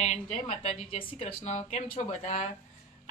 Friend, જય માતાજી, જય શ્રી કૃષ્ણ. કેમ છો બધા?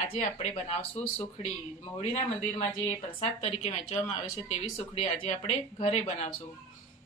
આજે આપણે બનાવશું સુખડી. મહુડીના મંદિરમાં જે પ્રસાદ તરીકે વહેંચવામાં આવે છે તેવી સુખડી આજે આપણે ઘરે બનાવશું.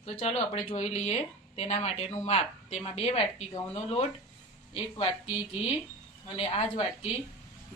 તો ચાલો આપણે જોઈ લઈએ તેના માટેનું માપ. તેમાં 2 વાટકી ઘઉંનો લોટ, 1 વાટકી ઘી અને આ જ વાટકી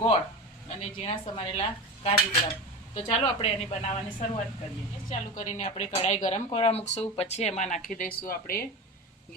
ગોળ અને ઝીણા સમારેલા કાજુ બદામ. તો ચાલો આપણે એની બનાવવાની શરૂઆત કરીએ. ગેસ ચાલુ કરીને આપણે કઢાઈ ગરમ કરવા મૂકશું. પછી એમાં નાખી દઈશું આપણે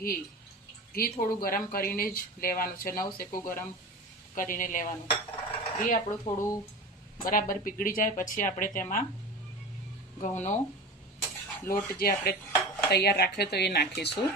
ઘી. ઘી થોડું ગરમ કરીને જ લેવાનું છે, નવસેકું ગરમ કરીને લેવાનું. ઘી આપણું થોડું બરાબર પીગળી જાય પછી આપણે તેમાં ઘઉંનો લોટ જે આપણે તૈયાર રાખ્યો તો એ નાખીશું.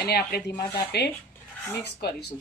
એને આપણે ધીમા તાપે મિક્સ કરીશું.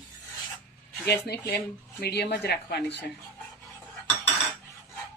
ગેસની ફ્લેમ મીડિયમ જ રાખવાની છે.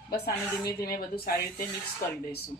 બસ આને ધીમે ધીમે બધું સારી રીતે મિક્સ કરી દઈશું.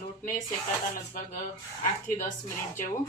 લોટને શેકાતા લગભગ 8 થી 10 મિનિટ જેવું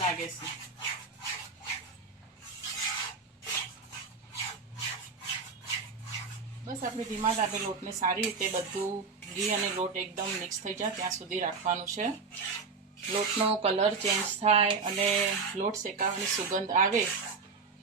લાગે છે. બસ આપણે ધીમા તાપે લોટને સારી રીતે બધું ઘી અને લોટ એકદમ મિક્સ થઈ જાય ત્યાં સુધી રાખવાનું છે. લોટનો કલર ચેન્જ થાય અને લોટ શેકાવાની સુગંધ આવે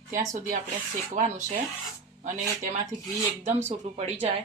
ત્યાં સુધી આપણે શેકવાનું છે અને તેમાંથી ઘી એકદમ છૂટું પડી જાય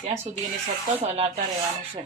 ત્યાં સુધી એને સતત હલાવતા રહેવાનું છે.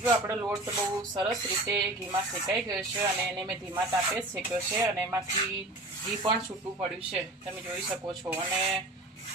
જો આપણો લોટ બહુ સરસ રીતે ઘીમાં શેકાઈ ગયો છે અને એને મેં ધીમા તાપે જ શેક્યો છે અને એમાંથી ઘી પણ છૂટું પડ્યું છે, તમે જોઈ શકો છો. અને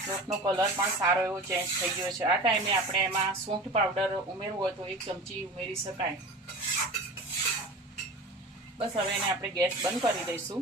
લોટનો કલર પણ સારો એવો ચેન્જ થઈ ગયો છે. આ ટાઈમે આપણે એમાં સૂંઠ પાવડર ઉમેરવું હોય તો 1 ચમચી ઉમેરી શકાય. બસ હવે એને આપણે ગેસ બંધ કરી દઈશું.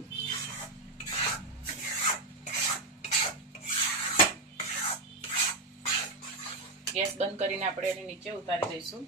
ગેસ બંધ કરીને આપણે એને નીચે ઉતારી દઈશું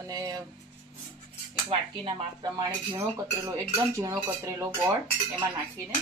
અને એક વાટકીના માપ પ્રમાણે એકદમ ઝીણો કતરેલો ગોળ એમાં નાખીને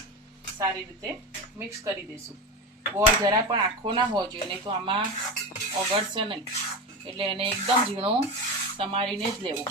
સારી રીતે મિક્સ કરી દઈશું. ગોળ જરા પણ આખો ના હોવો જોઈએ, નહીં તો આમાં ઓગળશે નહીં. એટલે એને એકદમ ઝીણો સમારીને જ લેવો.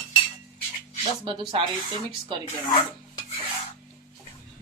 બસ બધું સારી રીતે મિક્સ કરી દેવાનું.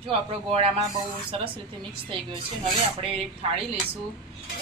જો આપણો ગોળ આમાં બહુ સરસ રીતે મિક્સ થઈ ગયો છે. હવે આપણે એક થાળી લઈશું,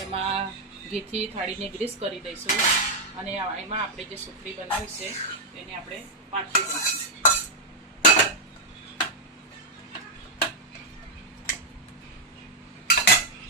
એમાં ઘીથી થાળીને ગ્રીસ કરી દઈશું અને એમાં આપણે જે સુખડી બનાવી છે એને આપણે પાથરી દઈશું.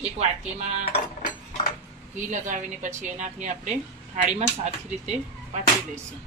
એક વાટકીમાં ઘી લગાવીને પછી એનાથી આપણે થાળીમાં સારી રીતે પાથરી દઈશું.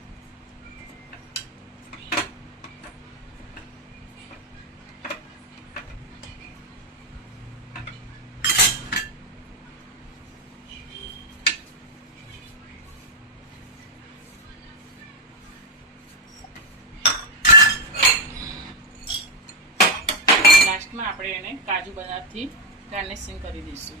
લાસ્ટમાં આપણે એને કાજુ બદામથી ગાર્નિશિંગ કરી દઈશું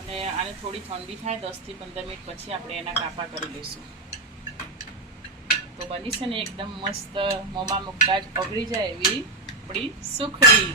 અને આને થોડી ઠંડી થાય 10 થી 15 મિનિટ પછી આપણે એના કાપા કરી દઈશું. તો બની છે ને એકદમ મસ્ત, મોંમાં મૂકતા જ ઓગળી જાય એવી આપણી સુખડી.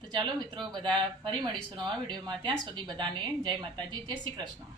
તો ચાલો મિત્રો, બધા ફરી મળીશું નવા વિડીયોમાં. ત્યાં સુધી બધાને જય માતાજી, જય શ્રી કૃષ્ણ.